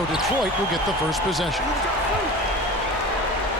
So Detroit will get the first possession.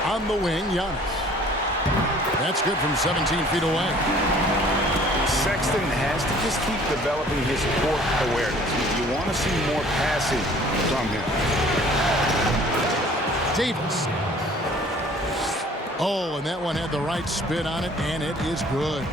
On the wing, Giannis. That's good from 17 feet away. Sexton has to just keep developing his court awareness. You want to see more passing from him. Davis. Oh, and that one had the right spin on it, and it is good.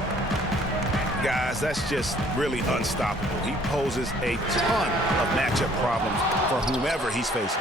Guys, that's just really unstoppable. He poses a ton of matchup problems for whomever he's facing.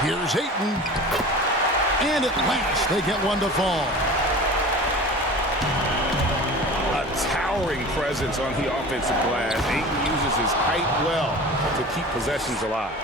Here's Ayton. And at last, they get one to fall. A towering presence on the offensive glass. Ayton uses his height well to keep possessions alive.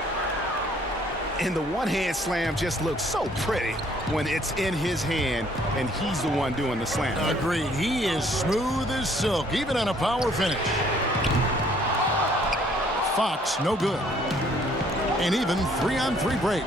And the one-hand slam just looks so pretty when it's in his hand and he's the one doing the slam. Agreed. He is smooth as silk, even on a power finish. Fox, no good. And even 3-on-3 break.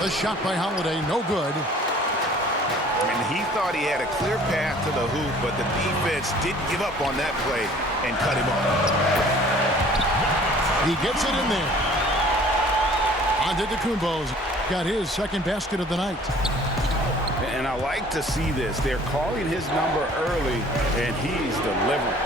The shot by Holiday, no good. And he thought he had a clear path to the hoop, but the defense didn't give up on that play and cut him off. He gets it in there. Antetokounmpo's got his second basket of the night. And I like to see this. They're calling his number early, and he's delivering.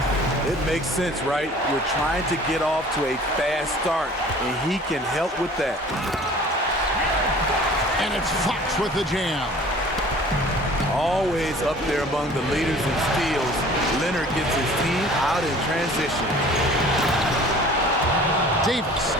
It makes sense, right? We're trying to get off to a fast start, and he can help with that. And it's Fox with the jam. Always up there among the leaders in steals. Leonard gets his team out in transition. Davis.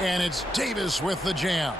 And it's Davis with the jam.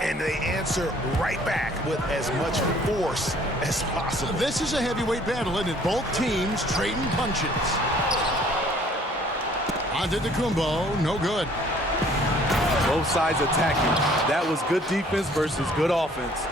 And they answer right back with as much force as possible. This is a heavyweight battle, isn't it? Both teams trading punches. Antetokounmpo, no good. Both sides attacking. That was good defense versus good offense.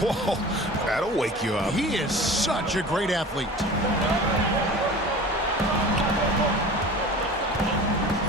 Whoa, that'll wake you up. He is such a great athlete.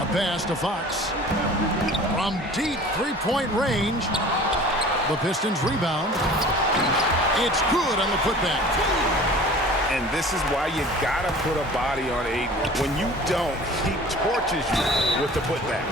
A pass to Fox. From deep three-point range. The Pistons rebound. It's good on the putback. And this is why you gotta put a body on Ayton. When you don't, he torches you with the putback.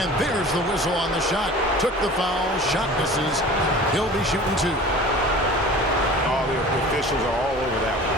And there's the whistle on the shot. Took the foul, shot misses. He'll be shooting two. All the officials are all over that one.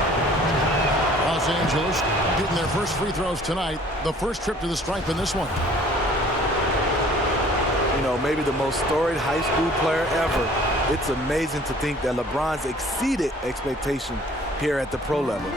Los Angeles getting their first free throws tonight. The first trip to the stripe in this one. You know, maybe the most storied high school player ever. It's amazing to think that LeBron's exceeded expectation here at the pro level.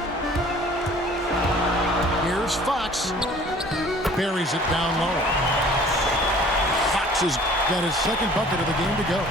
Here's Fox. Buries it down low. Fox has got his second bucket of the game to go.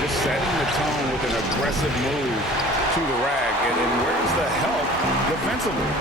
Just setting the tone with an aggressive move to the rack. And where's the help defensively?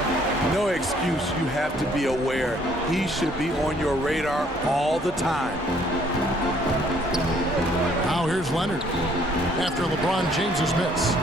No excuse. You have to be aware. He should be on your radar all the time. Now here's Leonard. After LeBron James's miss.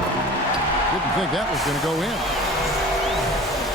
Didn't think that was going to go in.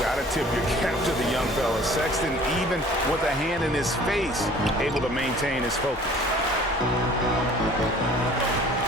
Gotta tip your cap to the young fella. Sexton, even with a hand in his face, able to maintain his focus.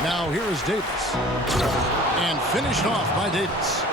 Now here is Davis. And finished off by Davis.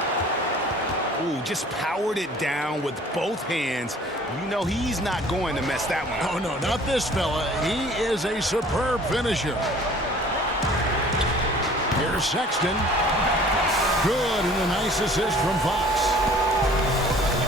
Ooh, just powered it down with both hands. You know he's not going to mess that one up. Oh, no, not this fella. He is a superb finisher. Here's Sexton. Good, and a nice assist from Fox.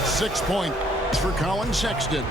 6 points for Colin Sexton.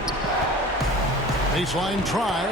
Baseline try.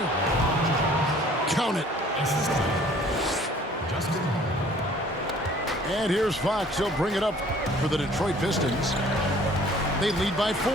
Count it. And here's Fox. He'll bring it up for the Detroit Pistons. They lead by 4.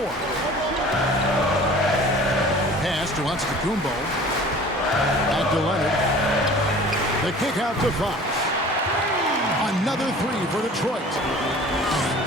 Pass to Antetokounmpo. Back to Leonard. The kick out to Fox. Another 3 for Detroit.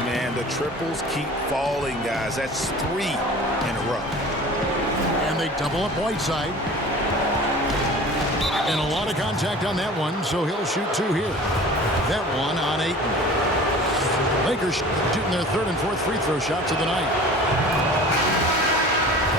Man, the triples keep falling, guys. That's 3 in a row. And they double up Whiteside. And a lot of contact on that one, so he'll shoot 2 here. That one on Ayton. Lakers shooting their 3rd and 4th free throw shots of the night.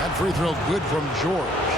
That free throw good from George.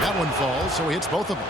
That one falls, so he hits both of them.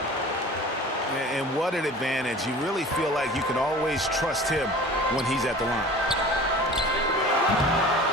And what an advantage. You really feel like you can always trust him when he's at the line.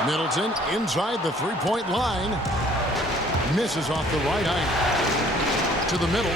Middleton inside the three-point line. Misses off the right eye. To the middle.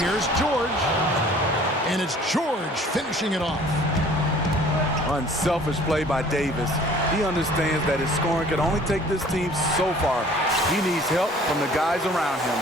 Here's George. And it's George finishing it off. Unselfish play by Davis. He understands that his scoring can only take this team so far. He needs help from the guys around him.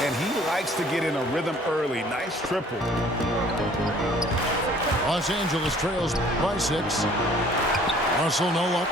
And he likes to get in a rhythm early. Nice triple. Los Angeles trails by 6. Russell no luck.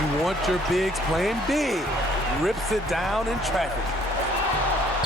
You want your bigs playing big. Rips it down in traffic.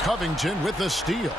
Covington with the steal.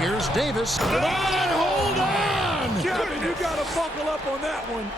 Here's Davis. Hold on! Kevin, you got to buckle up on that one.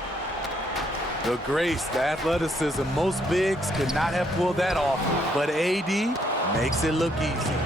The grace, the athleticism, most bigs could not have pulled that off, but AD makes it look easy.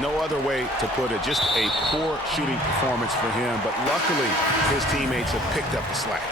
No other way to put it, just a poor shooting performance for him, but luckily his teammates have picked up the slack.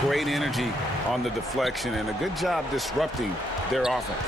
Great energy on the deflection and a good job disrupting their offense.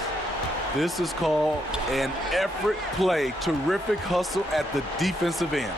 This is called an effort play. Terrific hustle at the defensive end.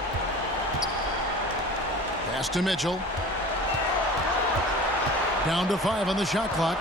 Pass to Mitchell. Down to 5 on the shot clock.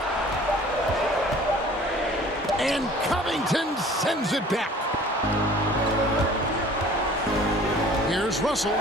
And Covington sends it back. Here's Russell.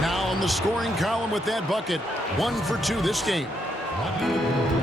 Now on the scoring column with that bucket. 1 for 2 this game.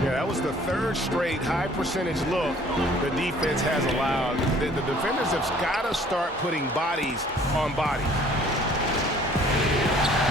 Yeah, that was the third straight high percentage look the defense has allowed. The defenders have got to start putting bodies on bodies.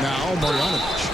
Now Marjanovic.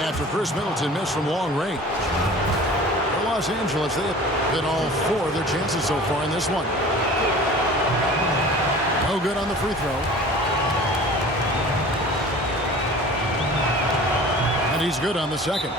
After Chris Middleton missed from long range. For Los Angeles, they have been all 4 of their chances so far in this one. No good on the free throw. And he's good on the second.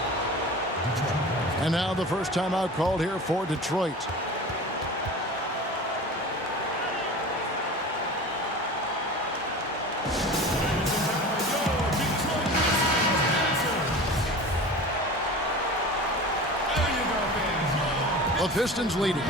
And now the first timeout called here for Detroit. The Pistons leading.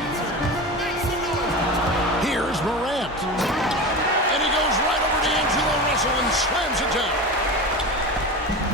Here's Morant. And he goes right over to D'Angelo Russell and slams it down.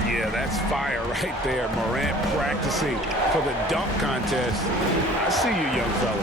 Yeah, that's fire right there. Morant practicing for the dunk contest. I see you, young fella.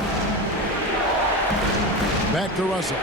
Back to Russell.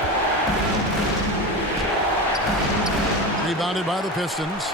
Rebounded by the Pistons.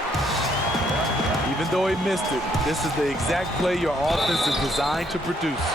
Even though he missed it, this is the exact play your offense is designed to produce.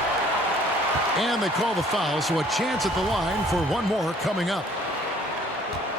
And they call the foul, so a chance at the line for one more coming up.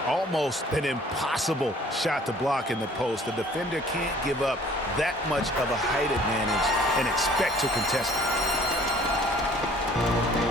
Almost an impossible shot to block in the post. The defender can't give up that much of a height advantage and expect to contest it.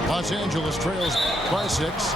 Los Angeles trails by 6.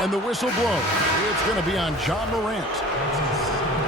And the whistle blows. It's going to be on John Morant.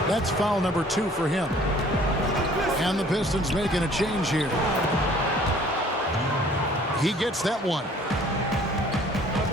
That's foul number 2 for him. And the Pistons making a change here. He gets that one.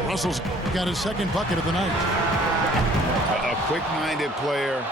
Russell's got his second bucket of the night. A quick-minded player.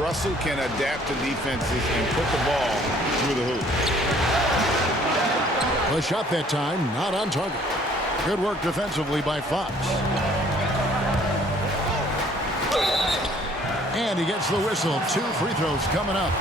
Russell can adapt to defenses and put the ball through the hoop. The shot that time, not on target. Good work defensively by Fox. And he gets the whistle. 2 free throws coming up.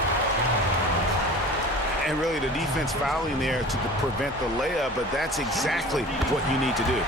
And really the defense fouling there to prevent the layup, but that's exactly what you need to do.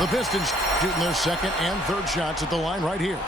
The Pistons shooting their second and third shots at the line right here.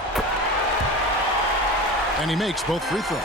And he makes both free throws.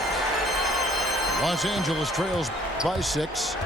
Los Angeles trails by 6.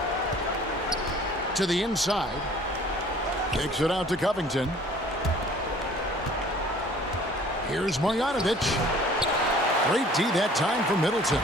To the inside. Kicks it out to Covington. Here's Marjanovic. Great D that time for Middleton.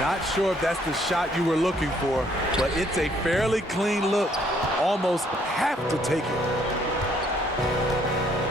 Not sure if that's the shot you were looking for, but it's a fairly clean look. Almost have to take it.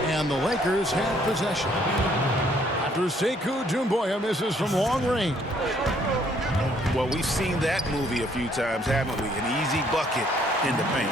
And the Lakers have possession. After Sekou Doumbouya misses from long range. Well, we've seen that movie a few times, haven't we? An easy bucket in the paint.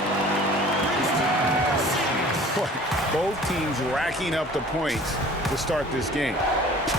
Both teams racking up the points to start this game.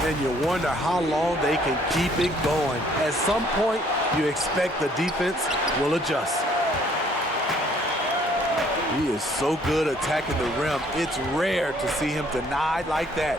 And you wonder how long they can keep it going. At some point, you expect the defense will adjust. He is so good attacking the rim. It's rare to see him denied like that.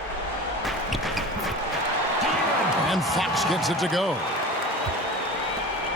And Fox gets it to go.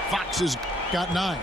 Fox has got 9.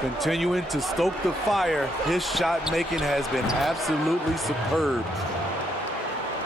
Continuing to stoke the fire, his shot making has been absolutely superb.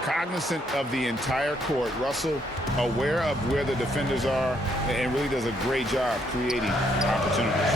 Cognizant of the entire court, Russell aware of where the defenders are and really does a great job creating opportunities.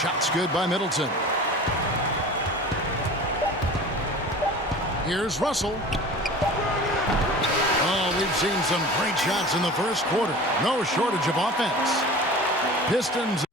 Shots good by Middleton. Here's Russell. Oh, we've seen some great shots in the first quarter. No shortage of offense. Pistons.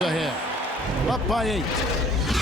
Ahead. Up by 8.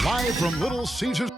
Live from Little Caesars.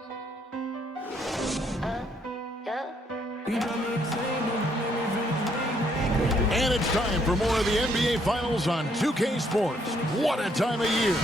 And it's time for more of the NBA Finals on 2K Sports. What a time of year.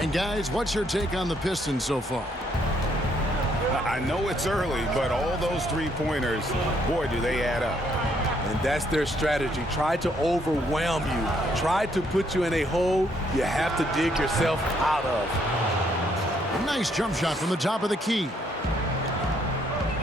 And guys, what's your take on the Pistons so far? I know it's early, but all those three-pointers, boy, do they add up. And that's their strategy. Try to overwhelm you. Try to put you in a hole you have to dig yourself out of. Nice jump shot from the top of the key.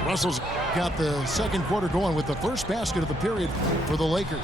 Russell's got the second quarter going with the first basket of the period for the Lakers.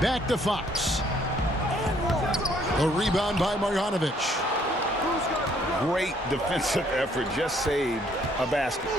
Back to Fox. The rebound by Marjanovic. Great defensive effort, just saved a basket.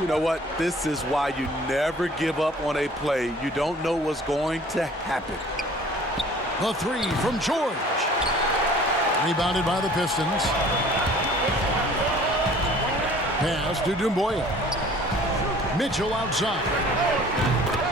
You know what? This is why you never give up on a play. You don't know what's going to happen. The 3 from George. Rebounded by the Pistons. Pass to Doumbouya. Mitchell outside.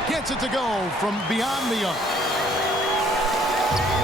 Gets it to go from beyond the arc.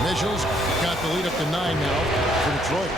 Mitchell's got the lead up to 9 now for Detroit.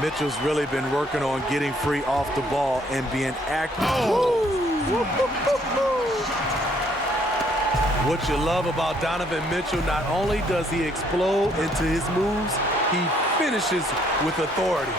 Mitchell's really been working on getting free off the ball and being active. What you love about Donovan Mitchell, not only does he explode into his moves, he finishes with authority.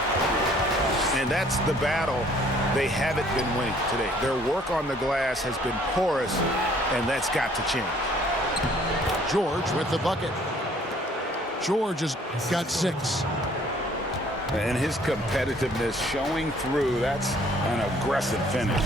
And that's the battle they haven't been winning today. Their work on the glass has been porous, and that's got to change. George with the bucket. George has got 6. And his competitiveness showing through. That's an aggressive finish.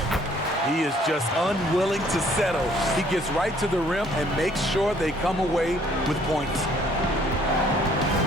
He is just unwilling to settle. He gets right to the rim and makes sure they come away with points.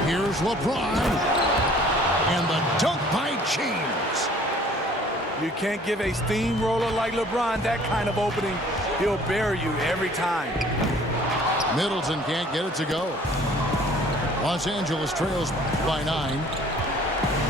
Here's LeBron. And the dunk by James. You can't give a steamroller like LeBron that kind of opening. He'll bury you every time. Middleton can't get it to go. Los Angeles trails by 9.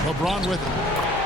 LeBron with it.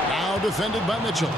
Now defended by Mitchell.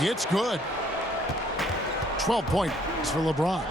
It's good. 12 points for LeBron.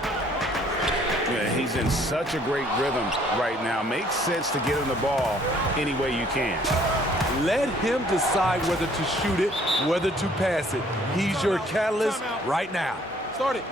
Yeah, he's in such a great rhythm right now. Makes sense to get him the ball any way you can. Let him decide whether to shoot it, whether to pass it. He's your catalyst right now. Start it.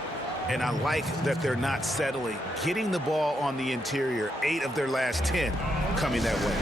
And I like that they're not settling. Getting the ball on the interior, 8 of their last 10 coming that way.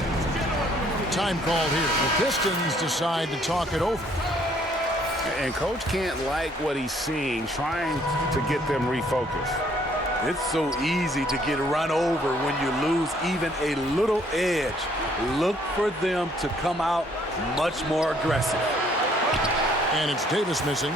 Time called here. The Pistons decide to talk it over. And Coach can't like what he's seeing, trying to get them refocused. It's so easy to get run over when you lose even a little edge. Look for them to come out much more aggressive. And it's Davis missing.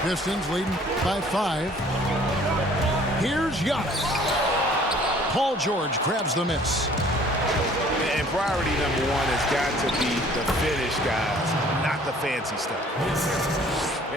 Pistons leading by 5. Here's Giannis. Paul George grabs the miss. And priority number 1 has got to be the finish, guys, not the fancy stuff.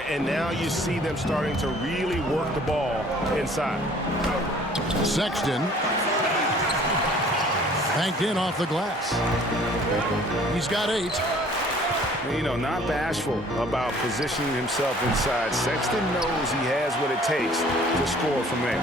And now you see them starting to really work the ball inside. Sexton. Banked in off the glass. He's got 8. You know, not bashful about positioning himself inside. Sexton knows he has what it takes to score from there.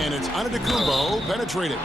And it's Antetokounmpo penetrated.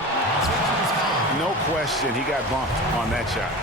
No question, he got bumped on that shot.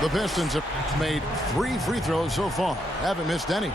The Pistons have made 3 free throws so far. Haven't missed any.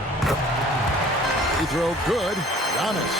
Free throw good. Giannis.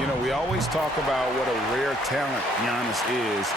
You know, we always talk about what a rare talent Giannis is.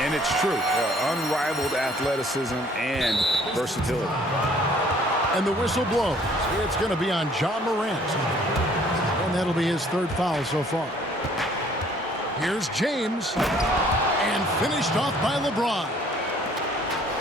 And it's true. Unrivaled athleticism and versatility. And the whistle blows. It's going to be on John Morant. And that'll be his third foul so far. Here's James. And finished off by LeBron.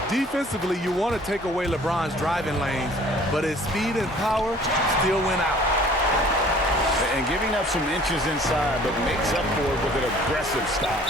Defensively, you want to take away LeBron's driving lanes, but his speed and power still went out. And giving up some inches inside, but makes up for it with an aggressive style.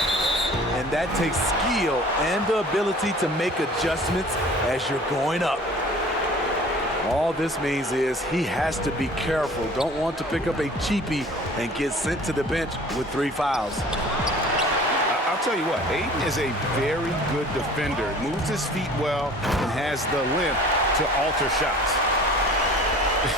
And that takes skill and the ability to make adjustments as you're going up. All this means is he has to be careful. Don't want to pick up a cheapie and get sent to the bench with 3 fouls. I'll tell you what, Ayton is a very good defender. Moves his feet well and has the length to alter shots.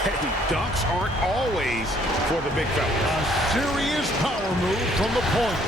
Hey, dunks aren't always for the big fellas. A serious power move from the point.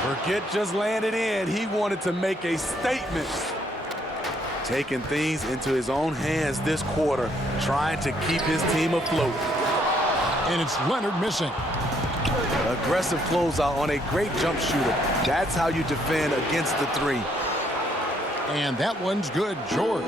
Forget just laying it in. He wanted to make a statement. Taking things into his own hands this quarter, trying to keep his team afloat. And it's Leonard missing. Aggressive closeout on a great jump shooter. That's how you defend against the 3. And that one's good, George.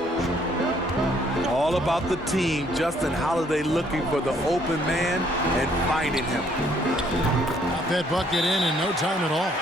All about the team. Justin Holiday looking for the open man and finding him. Got that bucket in no time at all.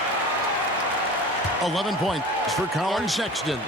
11 points for Colin Sexton.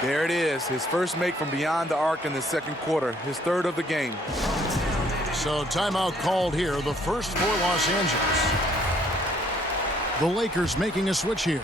There it is. His first make from beyond the arc in the second quarter. His third of the game. So timeout called here, the first for Los Angeles. The Lakers making a switch here.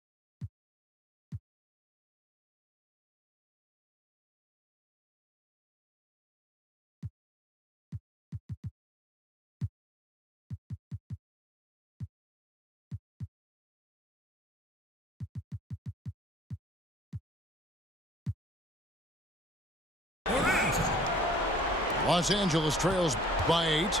Los Angeles trails by 8.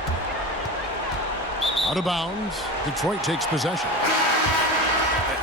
Out of bounds. Detroit takes possession.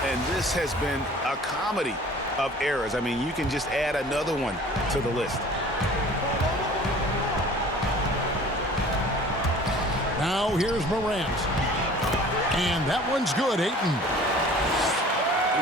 And this has been a comedy of errors. I mean, you can just add another one to the list. Now here's Morant. And that one's good, Ayton.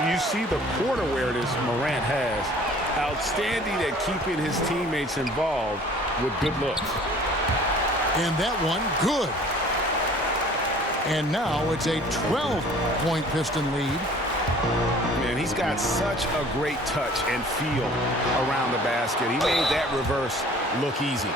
You see the court awareness Morant has. Outstanding at keeping his teammates involved with good looks. And that one, good. And now it's a 12-point Piston lead. Man, he's got such a great touch and feel around the basket. He made that reverse look easy.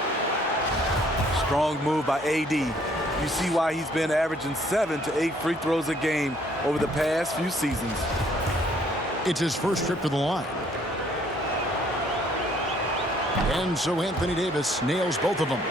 Strong move by AD. You see why he's been averaging 7 to 8 free throws a game over the past few seasons. It's his first trip to the line. And so Anthony Davis nails both of them.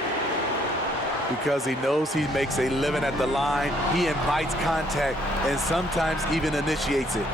Because he knows he makes a living at the line, he invites contact and sometimes even initiates it.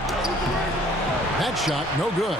That shot, no good.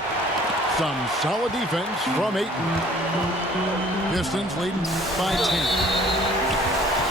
Some solid defense from Ayton. Pistons leading by 10.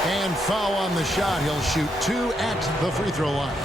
And foul on the shot. He'll shoot 2 at the free throw line.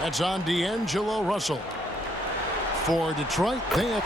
That's on D'Angelo Russell. For Detroit, they have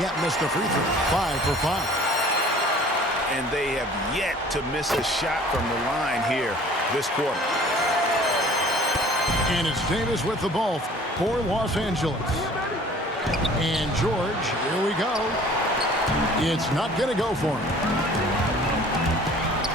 yet missed a free throw. 5 for 5. And they have yet to miss a shot from the line here this quarter. And it's Davis with the ball for Los Angeles. And George, here we go. It's not going to go for him.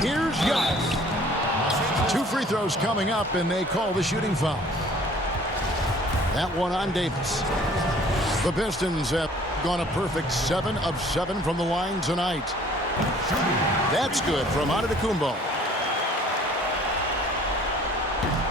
Here's Giannis. 2 free throws coming up, and they call the shooting foul. That one on Davis. The Pistons have gone a perfect 7 of 7 from the line tonight. That's good from Antetokounmpo.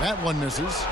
That one misses.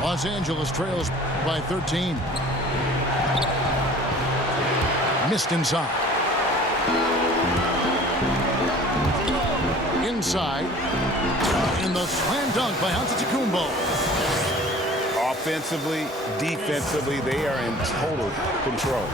Los Angeles trails by 13. Missed inside. Inside. In the slam dunk by Antetokounmpo. Offensively, defensively, they are in total control.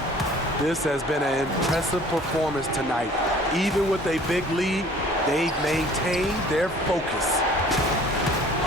This has been an impressive performance tonight. Even with a big lead, they've maintained their focus.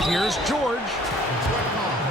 Here's George.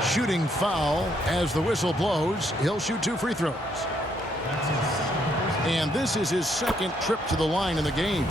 Shooting foul as the whistle blows. He'll shoot 2 free throws. And this is his second trip to the line in the game.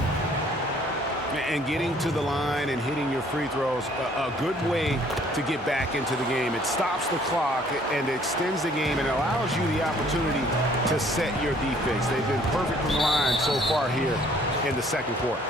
And getting to the line and hitting your free throws, a good way to get back into the game. It stops the clock and extends the game and allows you the opportunity to set your defense. They've been perfect from the line so far here in the second quarter.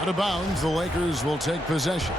Out of bounds, the Lakers will take possession.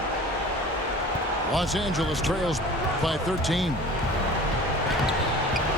Los Angeles trails by 13.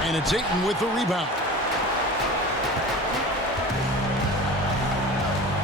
And it's Ayton with the rebound.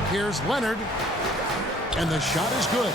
Here's Leonard. And the shot is good.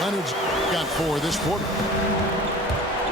Leonard's got 4 this quarter.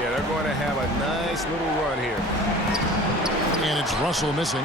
Yeah, they're going to have a nice little run here. And it's Russell missing.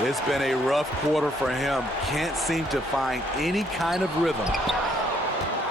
It's been a rough quarter for him. Can't seem to find any kind of rhythm.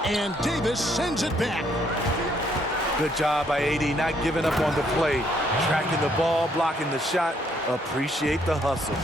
And Davis sends it back. Good job by AD, not giving up on the play. Tracking the ball, blocking the shot. Appreciate the hustle.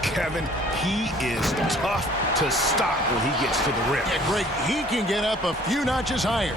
Kevin, he is tough to stop when he gets to the rim. Yeah, Greg, he can get up a few notches higher.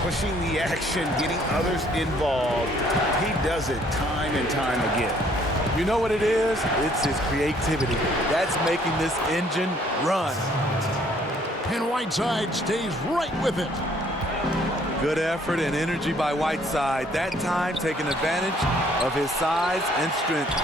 Pushing the action, getting others involved. He does it time and time again. You know what it is? It's his creativity. That's making this engine run. And Whiteside stays right with it. Good effort and energy by Whiteside. That time taking advantage of his size and strength.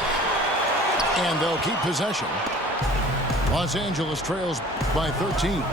And they'll keep possession. Los Angeles trails by 13.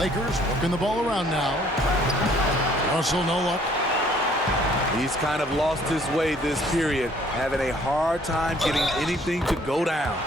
Lakers working the ball around now. Russell, no luck. He's kind of lost his way this period, having a hard time getting anything to go down.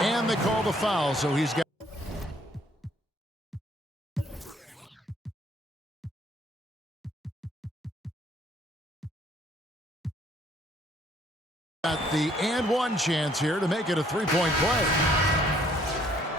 And they call the foul, so he's got the and one chance here to make it a three-point play.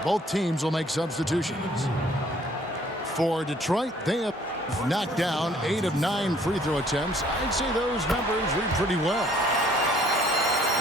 Both teams will make substitutions. For Detroit, they have knocked down 8 of 9 free throw attempts. I'd say those numbers read pretty well.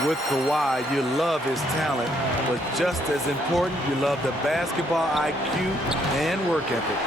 With Kawhi, you love his talent, but just as important, you love the basketball IQ and work ethic.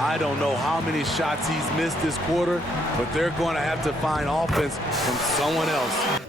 I don't know how many shots he's missed this quarter, but they're going to have to find offense from someone else.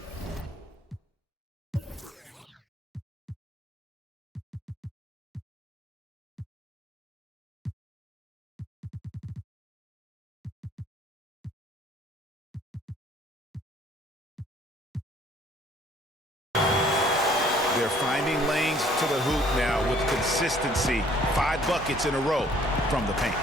They're finding lanes to the hoop now with consistency. 5 buckets in a row from the paint.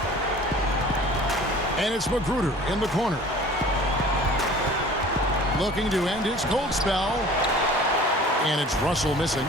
And it's Magruder in the corner. Looking to end his cold spell. And it's Russell missing.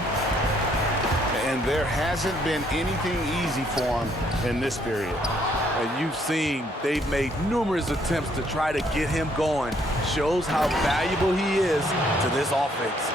And there hasn't been anything easy for him in this period. And you've seen they've made numerous attempts to try to get him going. Shows how valuable he is to this offense.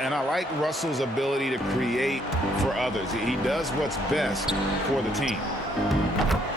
And I like Russell's ability to create for others. He does what's best for the team.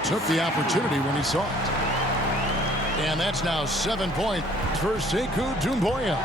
Took the opportunity when he saw it. And that's now 7 points for Sekou Doumbouya.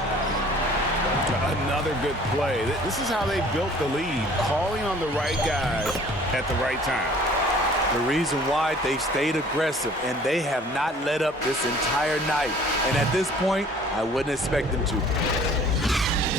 Another good play. This is how they built the lead, calling on the right guys at the right time. The reason why they stayed aggressive, and they have not let up this entire night. And at this point, I wouldn't expect them to.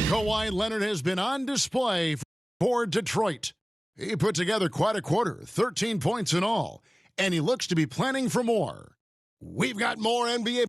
Kawhi Leonard has been on display for Detroit. He put together quite a quarter, 13 points in all, and he looks to be planning for more. We've got more NBA.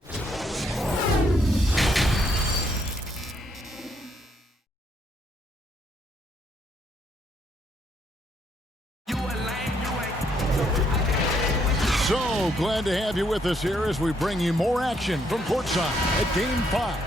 So glad to have you with us here as we bring you more action from courtside at Game 5.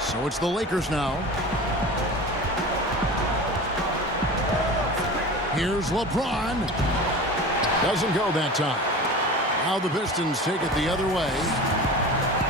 So it's the Lakers now. Here's LeBron. Doesn't go that time. Now the Pistons take it the other way.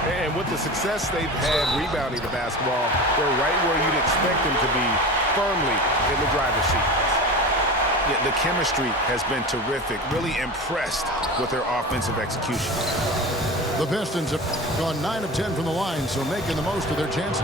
And with the success they've had rebounding the basketball, they're right where you'd expect them to be, firmly in the driver's seat. Yeah, the chemistry has been terrific. Really impressed with their offensive execution. The Pistons have gone 9 of 10 from the line, so making the most of their chances.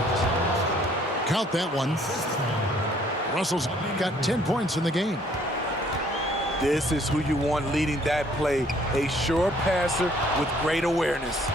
Count that one. Russell's got 10 points in the game. This is who you want leading that play. A sure passer with great awareness.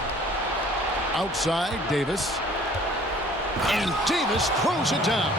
Outside, Davis. And Davis throws it down.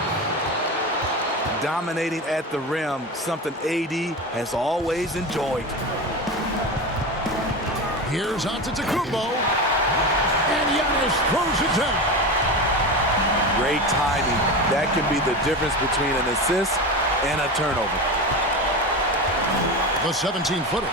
Dominating at the rim, something AD has always enjoyed. Here's Antetokounmpo. And Giannis throws it down. Great timing. That can be the difference between an assist and a turnover. The 17-footer.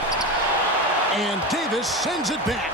And Davis sends it back.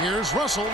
Here's Russell.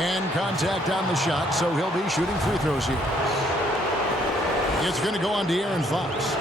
And contact on the shot, so he'll be shooting free throws here. It's going to go on to Aaron Fox.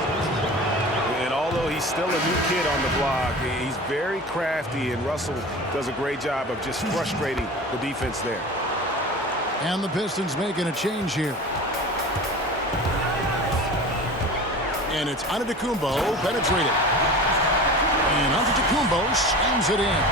And although he's still a new kid on the block, he's very crafty, and Russell does a great job of just frustrating the defense there. And the Pistons making a change here. And it's Antetokounmpo penetrated. And Antetokounmpo slams it in.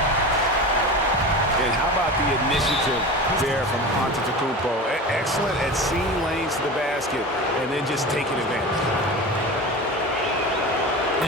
And how about the initiative there from Antetokounmpo? Excellent at seeing lanes to the basket and then just taking advantage.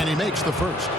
And he makes the first.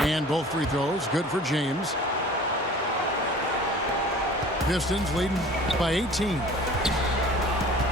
And both free throws good for James. Pistons leading by 18.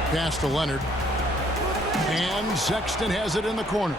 Pass to Leonard. And Sexton has it in the corner.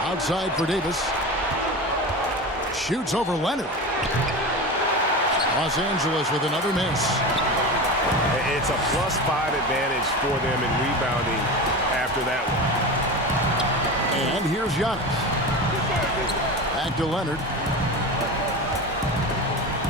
Outside for Davis. Shoots over Leonard. Los Angeles with another miss. It's a +5 advantage for them in rebounding after that one. And here's Giannis. Back to Leonard.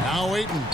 Now Ayton.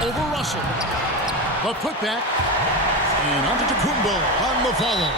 Over Russell. The putback. And Antetokounmpo on the follow.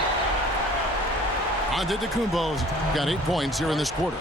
Antetokounmpo's got 8 points here in this quarter.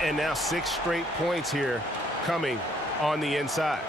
And now 6 straight points here coming on the inside.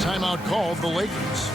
Timeout called the Lakers.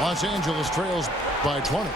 Los Angeles trails by 20.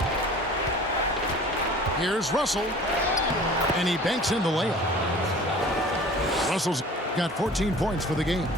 Here's Russell. And he banks in the layup. Russell's got 14 points for the game.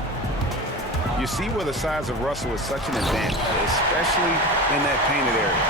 You see where the size of Russell is such an advantage, especially in that painted area.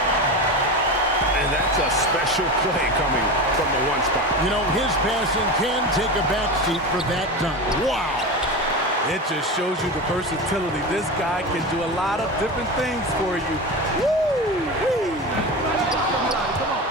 And that's a special play coming from the one spot. You know, his passing can take a backseat for that dunk. Wow. It just shows you the versatility. This guy can do a lot of different things for you. Woo-wee.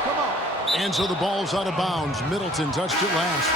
Come on. And so the ball's out of bounds. Middleton touched it last.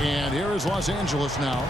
And here is Los Angeles now.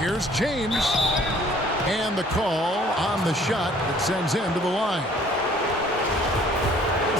Here's James. And the call on the shot that sends him to the line.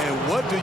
And what do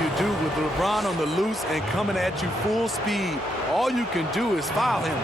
you do with LeBron on the loose and coming at you full speed? All you can do is foul him.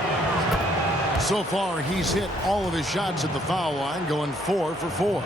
So far, he's hit all of his shots at the foul line, going 4 for 4.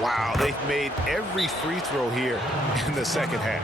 Wow, they've made every free throw here in the second half.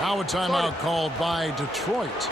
Now a timeout called by Detroit.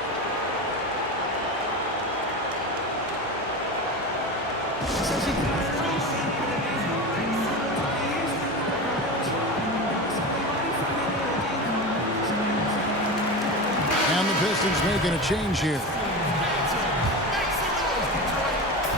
And the Pistons making a change here.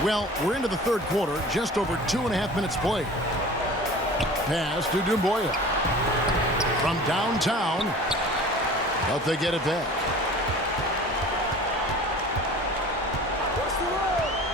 Well, we're into the third quarter, just over 2.5 minutes played. Pass to Doumbouya. From downtown, but they get it back.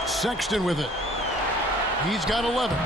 Sexton with it. He's got 11.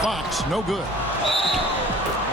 Fox, no good.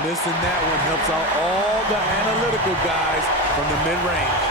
Missing that one helps out all the analytical guys from the mid-range.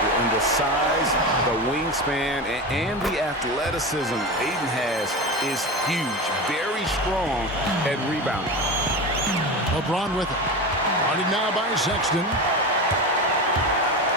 And the size, the wingspan, and the athleticism Ayton has is huge. Very strong at rebounding. LeBron with it. Guarded now by Sexton.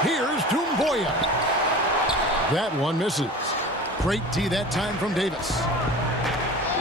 Here's Doumbouya. That one misses. Great D that time from Davis.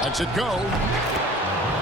Lets it go.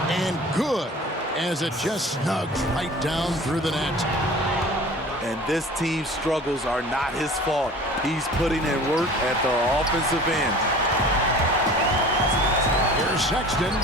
And good, as it just snugs right down through the net. And and this team's struggles are not his fault. He's putting in work at the offensive end. Here's Sexton,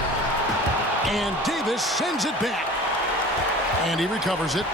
and Davis sends it back, and he recovers it.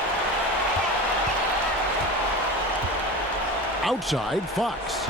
Outside, Fox.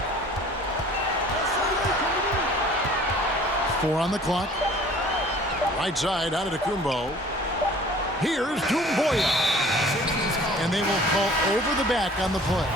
4 on the clock. Right side, out of Antetokounmpo. Here's Doumbouya. And they will call over the back on the play.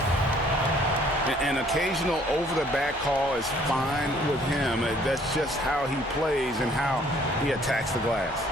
An occasional over-the-back call is fine with him. That's just how he plays and how he attacks the glass.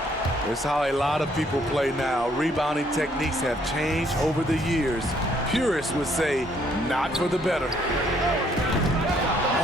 It's how a lot of people play now. Rebounding techniques have changed over the years. Purists would say, not for the better.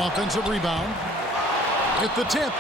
Offensive rebound. Hit the tip.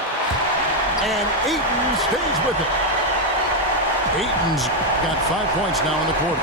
And Ayton stays with it. Ayton's got 5 points now in the quarter.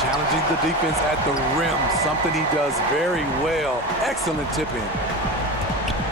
Challenging the defense at the rim, something he does very well. Excellent tip-in.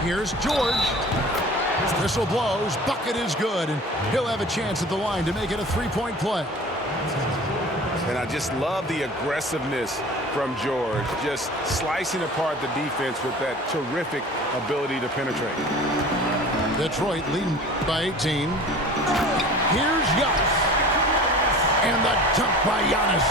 Here's George. Whistle blows. Bucket is good, and he'll have a chance at the line to make it a 3-point play. And I just love the aggressiveness from George, just slicing apart the defense with that terrific ability to penetrate. Detroit leading by 18. Here's Giannis. And the dunk by Giannis.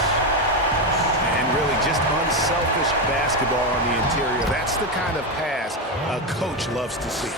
And really just unselfish basketball on the interior. That's the kind of pass a coach loves to see.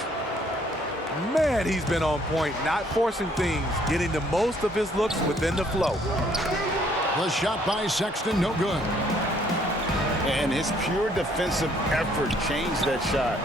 Man, he's been on point, not forcing things, getting the most of his looks within the flow. The shot by Sexton, no good. And his pure defensive effort changed that shot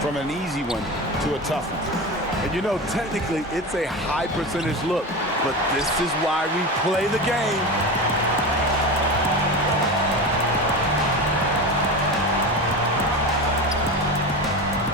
from an easy one to a tough one. And you know, technically, it's a high percentage look, but this is why we play the game.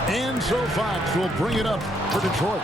And so Fox will bring it up for Detroit.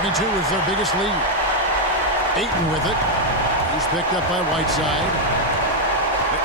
22 is their biggest lead. Ayton with it. He's picked up by Whiteside.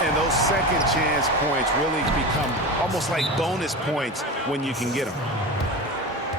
And those second chance points really become almost like bonus points when you can get them.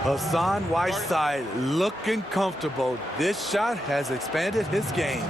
Hassan Whiteside looking comfortable. This shot has expanded his game.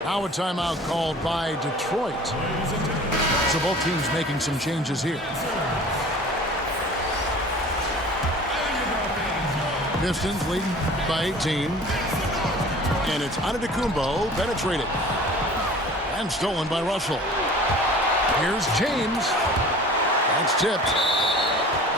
Now a timeout called by Detroit. So both teams making some changes here. Pistons leading by 18. And it's Antetokounmpo penetrated. And stolen by Russell. Here's James. That's tipped.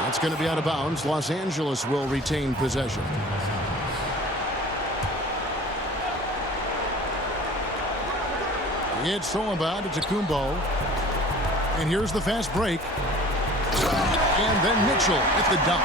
That's going to be out of bounds. Los Angeles will retain possession. It's stolen by Antetokounmpo. And here's the fast break. And then Mitchell at the dunk.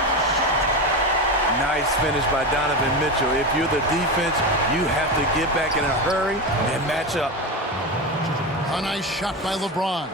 Nice finish by Donovan Mitchell. If you're the defense, you have to get back in a hurry and match up. A nice shot by LeBron.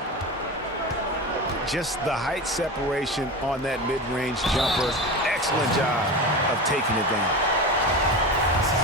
Just the height separation on that mid-range jumper. Excellent job of taking it down.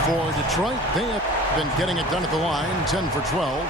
For Detroit, they have been getting it done at the line, 10 for 12.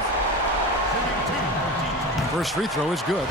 First free throw is good.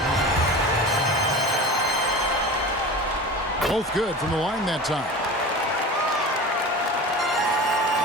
Both good from the line that time.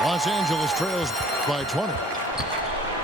Los Angeles trails by 20.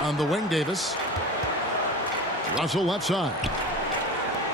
On the wing, Davis. Russell left side.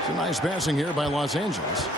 It's a nice passing here by Los Angeles.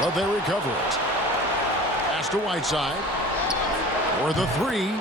But they recover it. Pass to Whiteside. For the three.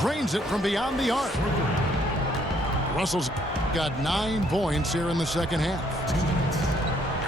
Drains it from beyond the arc. Russell's got 9 points here in the second half.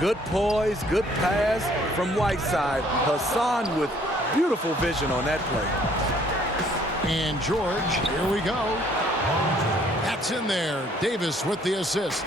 Good poise, good pass from Whiteside. Hassan with beautiful vision on that play. And George, here we go. That's in there. Davis with the assist.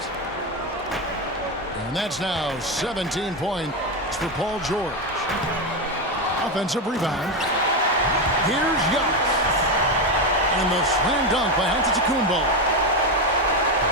And that's now 17 points for Paul George. Offensive rebound. Here's Giannis. And the slam dunk by Antetokounmpo.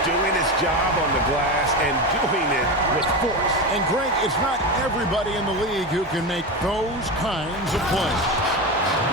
Doing his job on the glass and doing it with force. And Greg, it's not everybody in the league who can make those kinds of plays.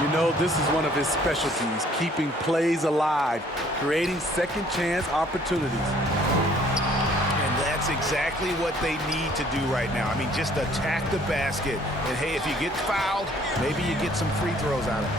You know, this is one of his specialties, keeping plays alive, creating second chance opportunities. And that's exactly what they need to do right now. I mean, just attack the basket. And, hey, if you get fouled, maybe you get some free throws out of it.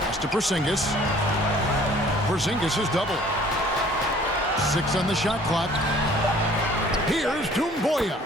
Pass to Porzingis. Porzingis is double. 6 on the shot clock. Here's Doumbouya.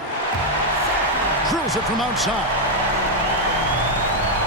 Drills it from outside.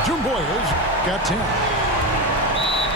Doumbouya's got 10.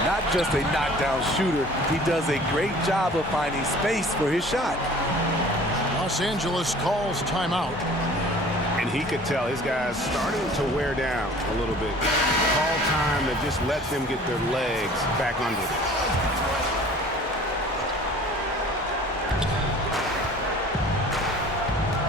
Not just a knockdown shooter, he does a great job of finding space for his shot. Los Angeles calls timeout. And he could tell his guys starting to wear down a little bit. Call time to just let them get their legs back under them.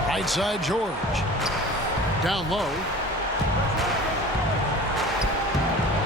Right side, George. Down low.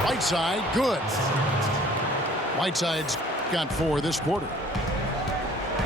Right side, good. Whiteside's got 4 this quarter.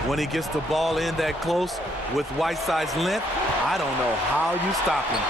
When he gets the ball in that close with Whiteside's length, I don't know how you stop him.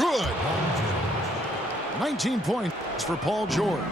Good. 19 points for Paul George.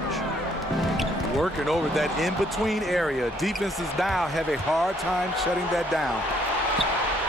Working over that in-between area. Defenses now have a hard time shutting that down.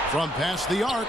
From past the arc,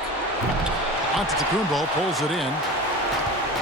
Antetokounmpo pulls it in.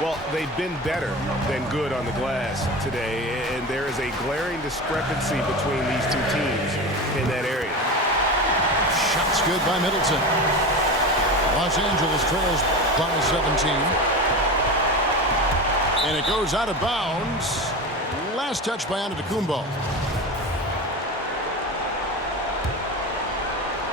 Well, they've been better than good on the glass today, and there is a glaring discrepancy between these two teams in that area. Shots good by Middleton. Los Angeles trails by 17. And it goes out of bounds. Last touch by Antetokounmpo.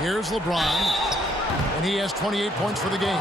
Here's LeBron, and he has 28 points for the game.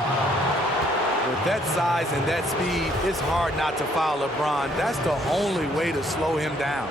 With that size and that speed, it's hard not to foul LeBron. That's the only way to slow him down.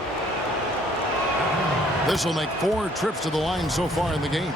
This will make 4 trips to the line so far in the game.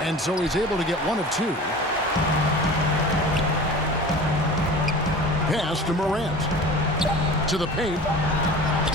And so he's able to get 1 of 2. Pass to Morant. To the paint.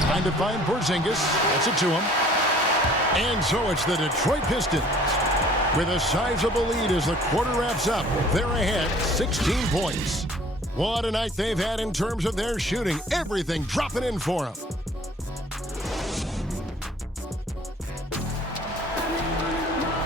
Trying to find Porzingis. Gets it to him. And so it's the Detroit Pistons with a sizable lead as the quarter wraps up. They're ahead 16 points. What a night they've had in terms of their shooting. Everything dropping in for them.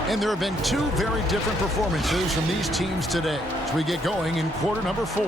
And there have been 2 very different performances from these teams today as we get going in quarter number 4.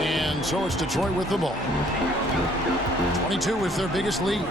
And so it's Detroit with the ball. 22 is their biggest lead.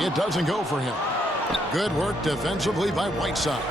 It doesn't go for him. Good work defensively by Whiteside.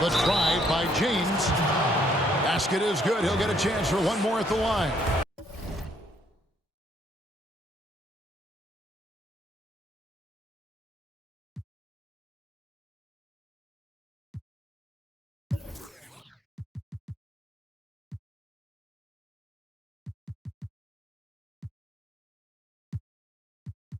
The drive by James. Basket is good. He'll get a chance for 1 more at the line.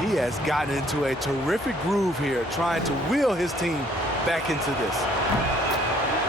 He has gotten into a terrific groove here, trying to wheel his team back into this.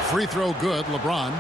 Free throw good, LeBron.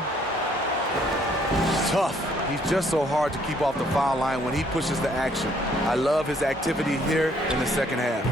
Tough. He's just so hard to keep off the foul line when he pushes the action. I love his activity here in the second half.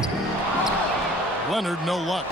Leonard, no luck.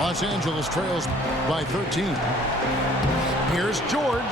Los Angeles trails by 13. Here's George.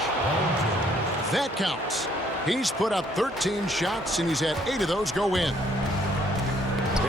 That counts. He's put up 13 shots, and he's had 8 of those go in.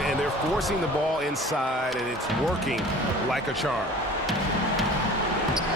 And they're forcing the ball inside, and it's working like a charm.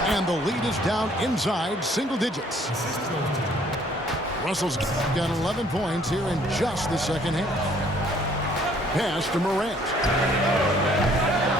And the lead is down inside single digits. Russell's got 11 points here in just the second half. Pass to Morant.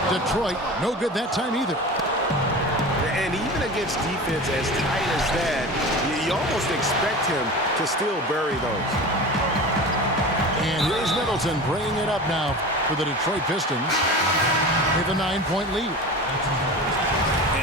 Detroit, no good that time either. And even against defense as tight as that, you almost expect him to still bury those. And here's Middleton bringing it up now for the Detroit Pistons with a 9-point lead.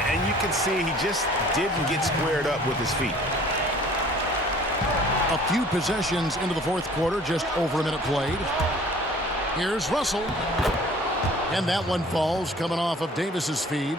And you can see he just didn't get squared up with his feet. A few possessions into the fourth quarter, just over a minute played. Here's Russell. And that one falls coming off of Davis's feed.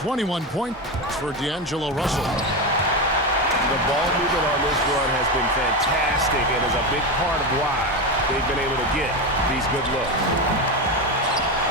21 points for D'Angelo Russell. The ball movement on this run has been fantastic and is a big part of why they've been able to get these good looks.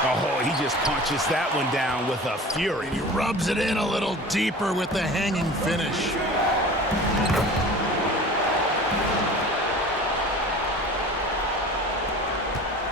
Oh, he just punches that one down with a fury. He rubs it in a little deeper with the hanging finish.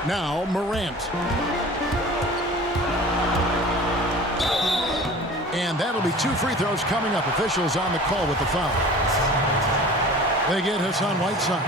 Now Morant. And that'll be 2 free throws coming up. Officials on the call with the foul. They get Hassan Whiteside.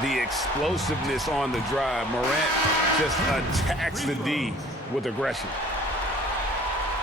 The explosiveness on the drive. Morant just attacks the D with aggression.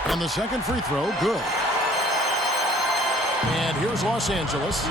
And the second free throw, good. And here's Los Angeles.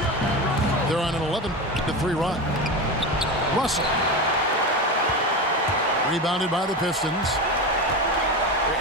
They're on an 11-3 run. Russell. Rebounded by the Pistons.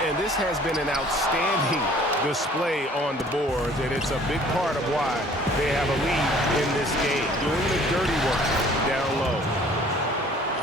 And this has been an outstanding display on the boards, and it's a big part of why they have a lead in this game, doing the dirty work down low.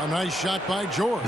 A nice shot by George.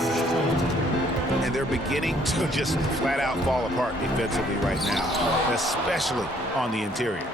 And they're beginning to just flat out fall apart defensively right now, especially on the interior.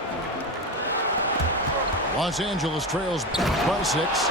Los Angeles trails by 6.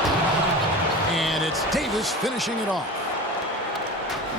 And it's Davis finishing it off.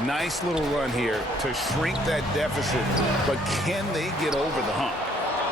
Nice little run here to shrink that deficit, but can they get over the hump?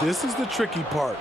This is the tricky part.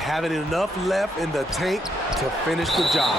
Having enough left in the tank to finish the job.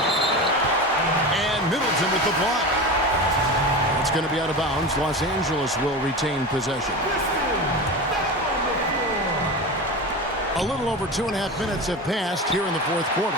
And Middleton with the block. It's going to be out of bounds. Los Angeles will retain possession. A little over 2.5 minutes have passed here in the fourth quarter.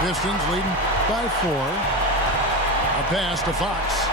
Pistons leading by 4. A pass to Fox.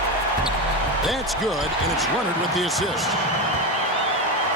That's good, and it's Leonard with the assist.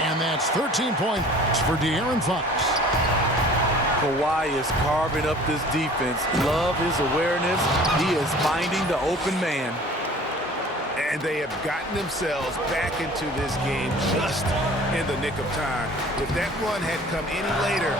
And that's 13 points for De'Aaron Fox. Kawhi is carving up this defense. Love his awareness. He is finding the open man. And they have gotten themselves back into this game just in the nick of time. If that run had come any later,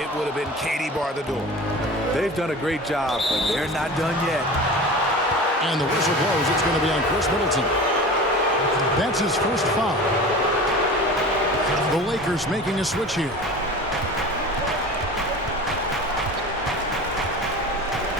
it would have been Katie bar the door. They've done a great job, but they're not done yet. And the whistle blows. It's going to be on Chris Middleton. That's his first foul. The Lakers making a switch here.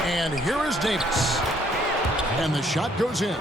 And here is Davis. And the shot goes in.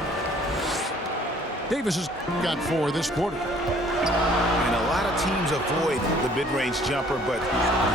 Davis has got 4 this quarter. And a lot of teams avoid the mid-range jumper, but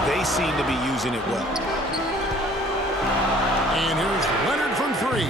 they seem to be using it well. And here's Leonard from 3.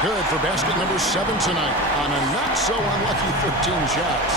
Good for basket number 7 tonight on a not-so-unlucky 13 shots.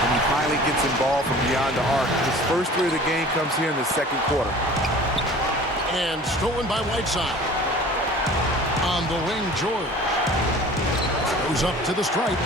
And he finally gets involved from beyond the arc. His first 3 of the game comes here in the second quarter. And stolen by Whiteside. On the wing, George. Goes up to the stripe.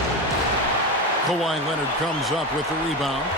Kawhi Leonard comes up with the rebound.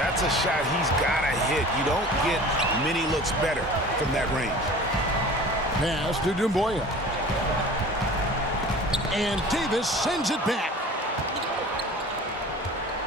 That's a shot he's got to hit. You don't get many looks better from that range. Pass to Dumboya. And Davis sends it back.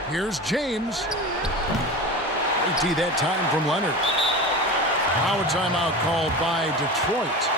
Here's James. AT that time from Leonard. Now a timeout called by Detroit.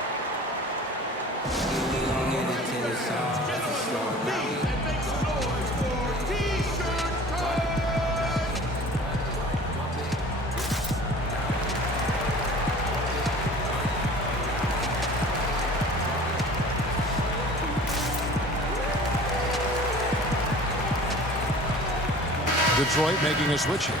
Detroit making a switch here.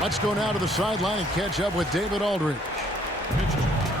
Let's go now to the sideline and catch up with David Aldridge.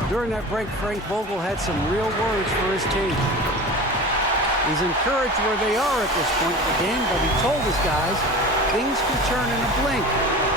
During that break, Frank Vogel had some real words for his team. He's encouraged where they are at this point in the game, but he told his guys things can turn in a blink.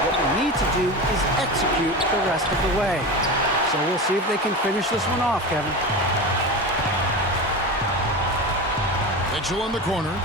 What we need to do is execute the rest of the way. So we'll see if they can finish this one off, Kevin. Mitchell in the corner.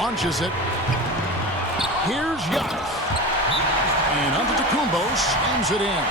Launches it. Here's Giannis. And Antetokounmpo slams it in.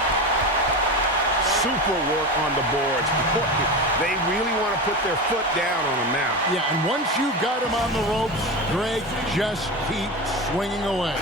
Super work on the boards. They really want to put their foot down on him now. Yeah, and once you've got him on the ropes, Greg, just keep swinging away.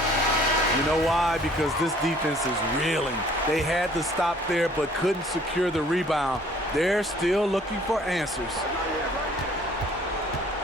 You know why? Because this defense is reeling. They had to stop there but couldn't secure the rebound. They're still looking for answers.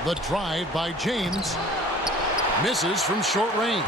The drive by James. Misses from short range.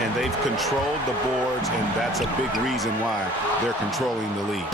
And they've controlled the boards, and that's a big reason why they're controlling the lead.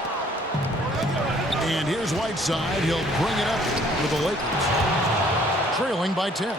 And here's Whiteside. He'll bring it up with the Lakers. Trailing by 10.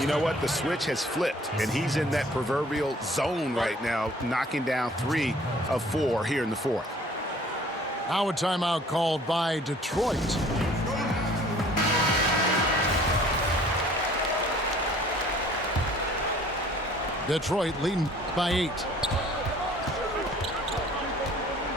You know what? The switch has flipped, and he's in that proverbial zone right now, knocking down 3 of 4 here in the fourth. Now a timeout called by Detroit. Detroit leading by 8.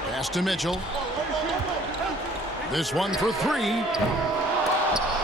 Pass to Mitchell. This one for 3.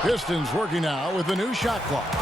Pistons working now with a new shot clock.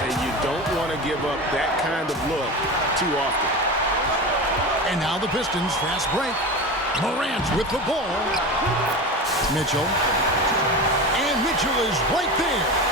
And you don't want to give up that kind of look too often. And now the Pistons fast break. Morant with the ball. Mitchell. And Mitchell is right there.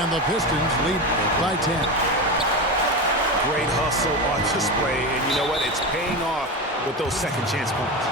And the Pistons lead by 10. Great hustle on display, and you know what? It's paying off with those second chance points.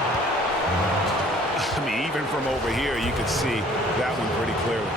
I mean, even from over here, you can see that one pretty clearly.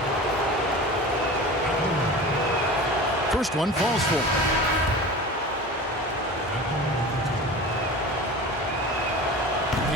First one falls for him.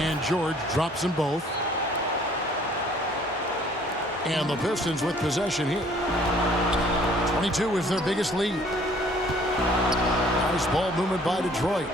And George drops them both. And the Pistons with possession here. 22 is their biggest lead. Nice ball movement by Detroit.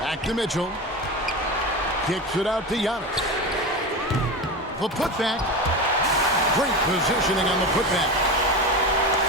Back to Mitchell. Kicks it out to Giannis. The putback. Great positioning on the putback.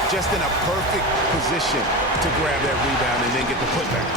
Just in a perfect position to grab that rebound and then get the putback.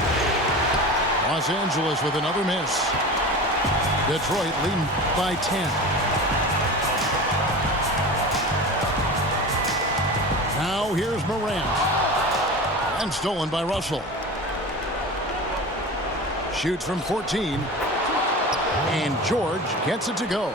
Los Angeles with another miss. Detroit leading by 10. Now here's Morant. And stolen by Russell. Shoots from 14. And George gets it to go.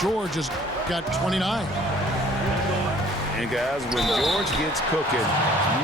George has got 29. And guys, when George gets cooking,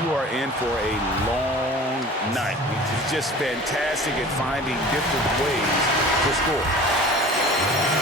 you are in for a long night. He's just fantastic at finding different ways to score.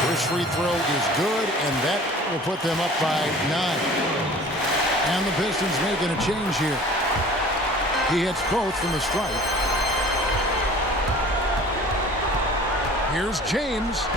First free throw is good, and that will put them up by 9. And the Pistons making a change here. He hits both from the stripe. Here's James.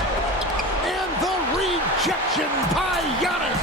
And the rejection by Giannis.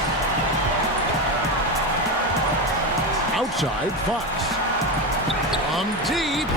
Outside, Fox. From deep.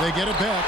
They get it back.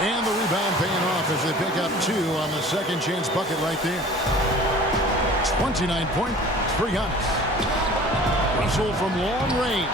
And the rebound paying off as they pick up 2 on the second chance bucket right there. 29 points for Giannis. Russell from long range.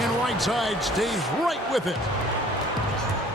And Whiteside stays right with it.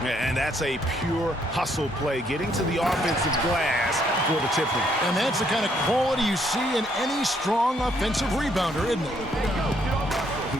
And that's a pure hustle play, getting to the offensive glass for the tip-in. And that's the kind of quality you see in any strong offensive rebounder, isn't it?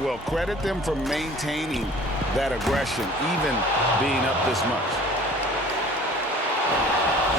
Well, credit them for maintaining that aggression, even being up this much.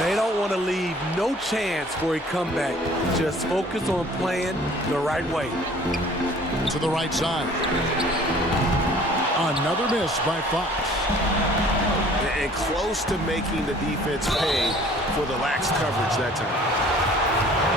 They don't want to leave no chance for a comeback. Just focus on playing the right way. To the right side. Another miss by Fox. And close to making the defense pay for the lax coverage that time.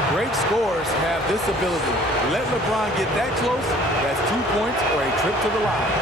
Great scorers have this ability. Let LeBron get that close, that's 2 points or a trip to the line.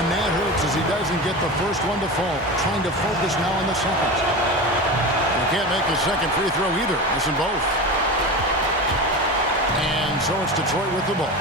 And that hurts as he doesn't get the first one to fall. Trying to focus now on the second. You can't make the second free throw either. Missing both. And so it's Detroit with the ball.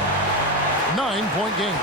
9-point game.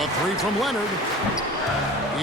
A 3 from Leonard.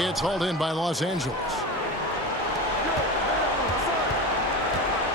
It's hauled in by Los Angeles.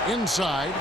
Inside.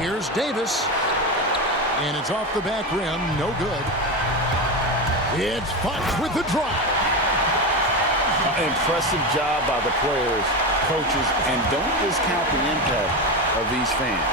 Here's Davis. And it's off the back rim. No good. It's Fox with the drive. Impressive job by the players, coaches, and don't discount the impact of these fans.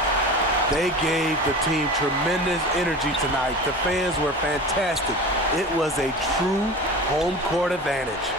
They gave the team tremendous energy tonight. The fans were fantastic. It was a true home court advantage.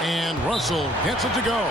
And Russell gets it to go.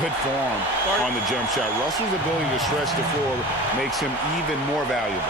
good form on the jump shot. Russell's ability to stretch the floor makes him even more valuable.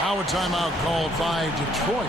Now a timeout called by Detroit.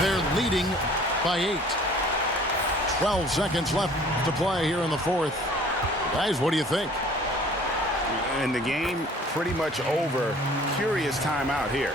They're leading by 8. 12 seconds left to play here in the fourth. Guys, what do you think? And the game pretty much over. Curious timeout here.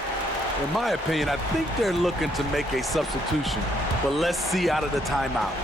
In my opinion, I think they're looking to make a substitution, but let's see out of the timeout.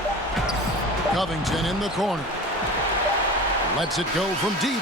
Covington in the corner. Lets it go from deep.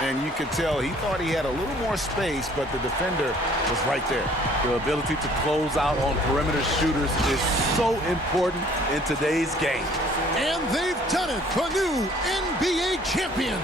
And you could tell he thought he had a little more space, but the defender was right there. The ability to close out on perimeter shooters is so important in today's game. And they've done it, the new NBA champions.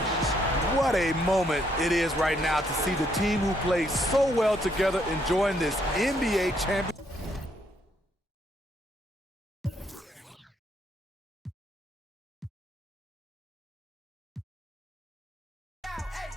What a moment it is right now to see the team who plays so well together enjoying this NBA championship.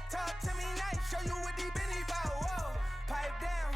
Talk to me nice, show you what deep in the bow. Pipe down.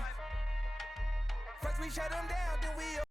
First we shut them down, then we